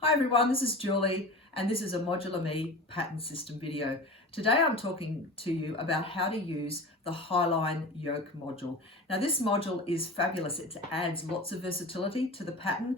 Hi everyone, this is Julie and this is a ModularME pattern system video. Today I'm talking to you about how to use the Highline Yoke module. Now this module is fabulous. It adds lots of versatility to the pattern.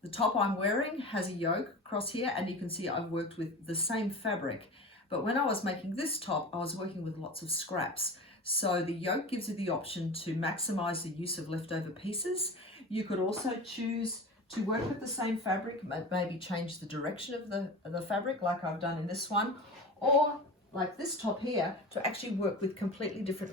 The top I'm wearing has a yoke across here and you can see I've worked with the same fabric. But when I was making this top, I was working with lots of scraps. So the yoke gives you the option to maximize the use of leftover pieces. You could also choose to work with the same fabric, maybe change the direction of the fabric like I've done in this one, or like this top here, to actually work with completely different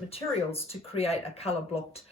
materials to create a color blocked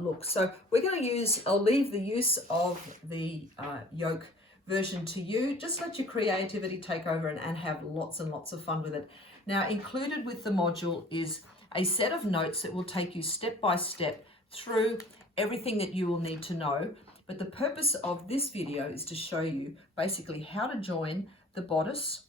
look. So we're going to I'll leave the use of the yoke version to you. Just let your creativity take over and have lots and lots of fun with it. Now included with the module is a set of notes that will take you step by step through everything that you will need to know. But the purpose of this video is to show you basically how to join the bodice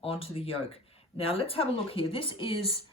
onto the yoke. Now let's have a look here. This is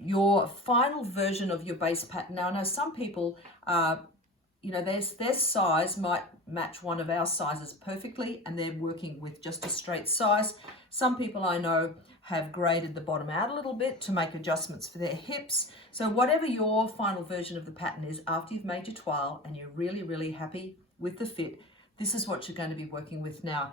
your final version of your base pattern. Now I know some people, their size might match one of our sizes perfectly and they're working with just a straight size. Some people I know have graded the bottom out a little bit to make adjustments for their hips. So whatever your final version of the pattern is, after you've made your toile and you're really, really happy with the fit, this is what you're going to be working with now.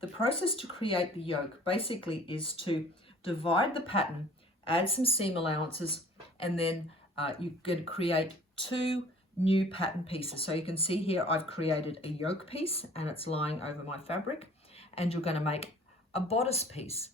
The process to create the yoke basically is to divide the pattern, add some seam allowances, and then you're going to create two new pattern pieces. So you can see here I've created a yoke piece and it's lying over my fabric, and you're going to make a bodice piece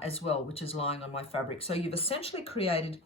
as well, which is lying on my fabric. So you've essentially created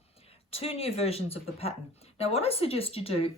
two new versions of the pattern. Now what I suggest you do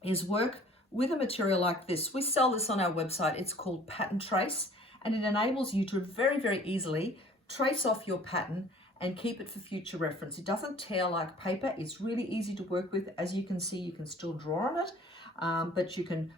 is work with a material like this. We sell this on our website. It's called Pattern Trace, and it enables you to very, very easily trace off your pattern and keep it for future reference. It doesn't tear like paper. It's really easy to work with. As you can see, you can still draw on it, but you can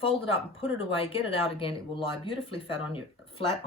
fold it up and put it away, get it out again. It will lie beautifully flat on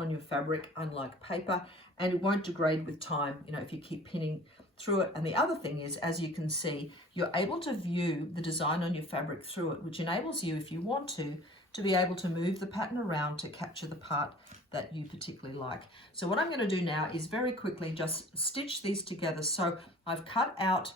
your fabric, unlike paper, and it won't degrade with time, if you keep pinning through it. And the other thing is, as you can see, you're able to view the design on your fabric through it, which enables you, if you want to be able to move the pattern around to capture the part that you particularly like. So what I'm going to do now is very quickly just stitch these together. So I've cut out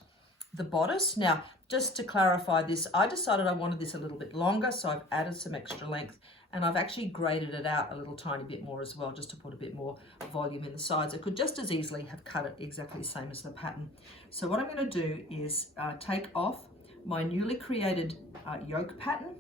the bodice. Now, just to clarify this, I decided I wanted this a little bit longer, so I've added some extra length, and I've actually graded it out a little tiny bit more as well, just to put a bit more volume in the sides. I could just as easily have cut it exactly the same as the pattern. So what I'm going to do is take off my newly created yoke pattern,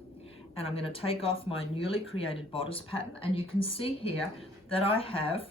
and I'm going to take off my newly created bodice pattern, and you can see here that I have,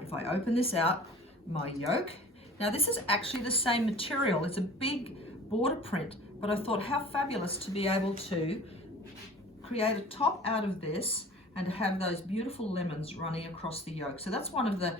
if I open this out, my yoke. Now this is actually the same material. It's a big border print, but I thought how fabulous to be able to create a top out of this and to have those beautiful lemons running across the yoke. So that's one of the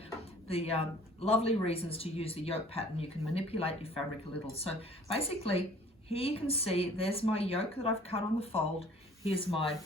lovely reasons to use the yoke pattern. You can manipulate your fabric a little. So basically, here you can see there's my yoke that I've cut on the fold. Here's my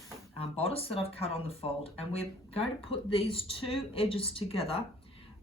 bodice that I've cut on the fold, and we're going to put these two edges together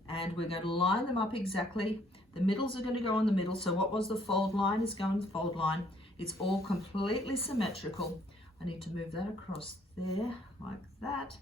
and we're going to line them up exactly. The middles are going to go in the middle. So what was the fold line is going to the fold line. It's all completely symmetrical. I need to move that across there like that.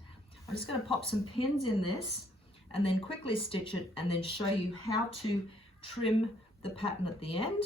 I'm just going to pop some pins in this and then quickly stitch it and then show you how to trim the pattern at the end.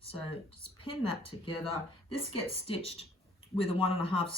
So just pin that together. This gets stitched with a 1.5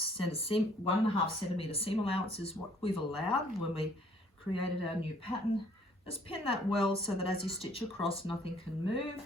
centimeter seam allowance is what we've allowed when we created our new pattern. Just pin that well so that as you stitch across, nothing can move.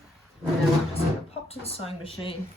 Now I'm just going to pop to the sewing machine.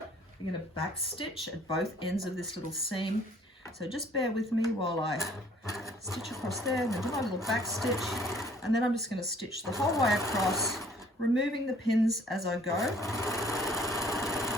I'm going to back stitch at both ends of this little seam. So just bear with me while I stitch across there and then do my little back stitch. And then I'm just going to stitch the whole way across, removing the pins as I go,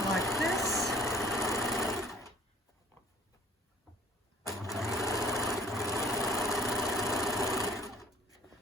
like this.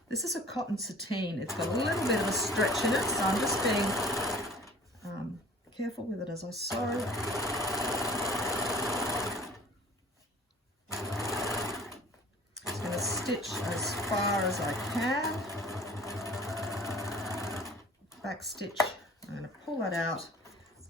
This is a cotton sateen. It's got a little bit of a stretch in it, so I'm just being careful with it as I sew. Just going to stitch as far as I can. Back stitch. I'm going to pull that out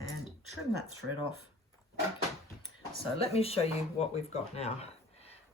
and trim that thread off. Okay. So let me show you what we've got now.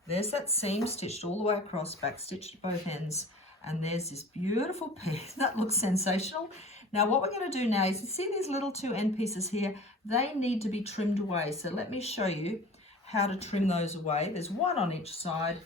There's that seam stitched all the way across, back stitched at both ends, and there's this beautiful piece. That looks sensational. Now what we're going to do now is, you see these little two end pieces here? They need to be trimmed away. So let me show you how to trim those away. There's one on each side,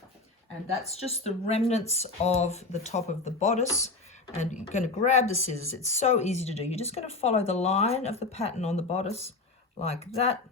and that's just the remnants of the top of the bodice. And you're going to grab the scissors. It's so easy to do. You're just going to follow the line of the pattern on the bodice like that.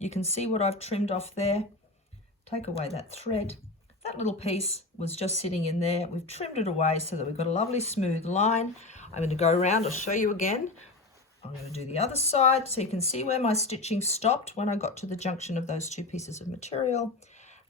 You can see what I've trimmed off there. Take away that thread. That little piece was just sitting in there. We've trimmed it away so that we've got a lovely smooth line. I'm going to go around, I'll show you again. I'm going to do the other side so you can see where my stitching stopped when I got to the junction of those two pieces of material.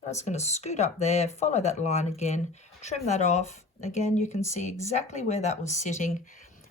I'm just going to scoot up there, follow that line again, trim that off. Again, you can see exactly where that was sitting.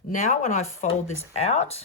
Now when I fold this out,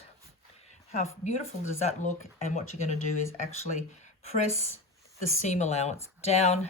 how beautiful does that look? And what you're going to do is actually press the seam allowance down,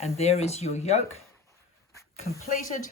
and there is your yoke completed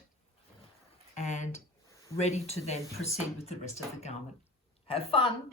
and ready to then proceed with the rest of the garment. Have fun!